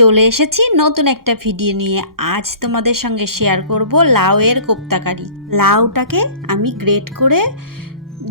চলে এসেছি নতুন একটা ভিডিও নিয়ে। আজ তোমাদের সঙ্গে শেয়ার করব লাউয়ের কোপ্তা কারি। লাউটাকে আমি গ্রেট করে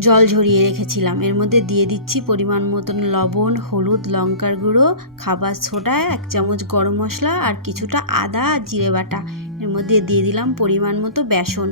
জল ঝরিয়ে রেখেছিলাম। এর মধ্যে দিয়ে দিচ্ছি পরিমাণ মতন লবণ, হলুদ, লঙ্কার গুঁড়ো, খাবার সোডা, 1 চামচ গরম মশলা আর কিছুটা আদা আর জিরে বাটা। এর মধ্যে দিয়ে দিলাম পরিমাণ মতো বেসন।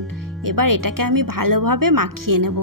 এবার এটাকে আমি ভালোভাবে মাখিয়ে নেব।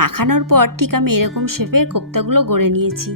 মাখানোর পর ঠিক আমি এরকম শেপের কোপ্তাগুলো গড়ে নিয়েছি।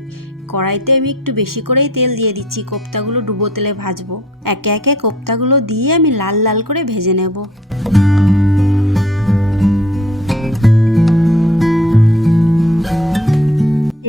কড়াইতে আমি একটু বেশি করেই তেল দিয়ে দিচ্ছি, কোপ্তাগুলো ডুবো তেলে ভাজবো। একে একে কোপ্তাগুলো দিয়ে আমি লাল লাল করে ভেজে নেব।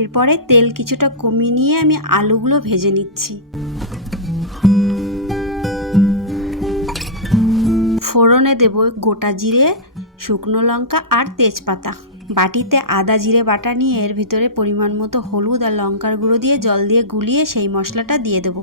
এরপরে তেল কিছুটা কমিয়ে নিয়ে আমি আলুগুলো ভেজে নিচ্ছি। ফোড়নে দেব গোটা জিরে, শুকনো লঙ্কা আর তেজপাতা। বাটিতে আদা জিরে বাটা নিয়ে এর ভিতরে পরিমাণ মতো হলুদ আর লঙ্কার গুঁড়ো দিয়ে জল দিয়ে গুলিয়ে সেই মশলাটা দিয়ে দেব।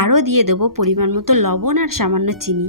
আরও দিয়ে দেব পরিমাণ মতো লবণ আর সামান্য চিনি।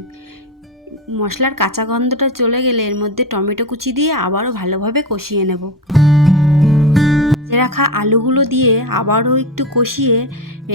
মশলার কাঁচা গন্ধটা চলে গেলে এর মধ্যে টমেটো কুচি দিয়ে আবারও ভালোভাবে কষিয়ে নেব। রাখা আলুগুলো দিয়ে আবারও একটু কষিয়ে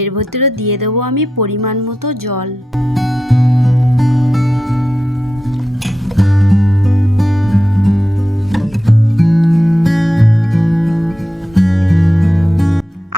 এর ভিতরে দিয়ে দেবো আমি পরিমাণ মতো জল।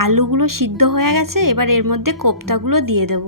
আলুগুলো সিদ্ধ হয়ে গেছে, এবার এর মধ্যে কোপ্তাগুলো দিয়ে দেব।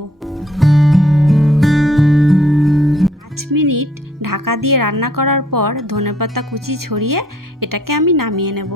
5 মিনিট ঢাকা দিয়ে রান্না করার পর ধনেপাতা কুচি ছড়িয়ে এটাকে আমি নামিয়ে নেব।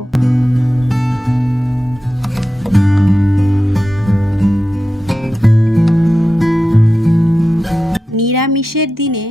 নিরামিষের দিনে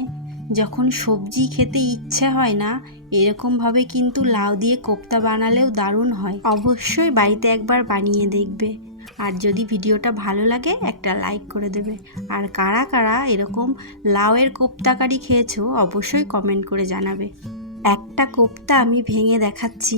যখন সবজি খেতে ইচ্ছে হয় না, এরকমভাবে কিন্তু লাউ দিয়ে কোপ্তা বানালেও দারুণ হয়। অবশ্যই বাড়িতে একবার বানিয়ে দেখবে। আর যদি ভিডিওটা ভালো লাগে একটা লাইক করে দেবে। আর কারা কারা এরকম লাউয়ের কোপ্তা কারি খেয়েছো অবশ্যই কমেন্ট করে জানাবে। একটা কোপ্তা আমি ভেঙে দেখাচ্ছি,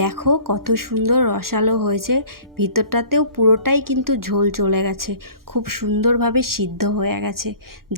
দেখো কত সুন্দর রসালো হয়েছে। ভিতরটাতেও পুরোটাই কিন্তু ঝোল চলে গেছে, খুব সুন্দরভাবে সিদ্ধ হয়ে গেছে।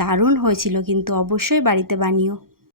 দারুণ হয়েছিল কিন্তু, অবশ্যই বাড়িতে বানিও।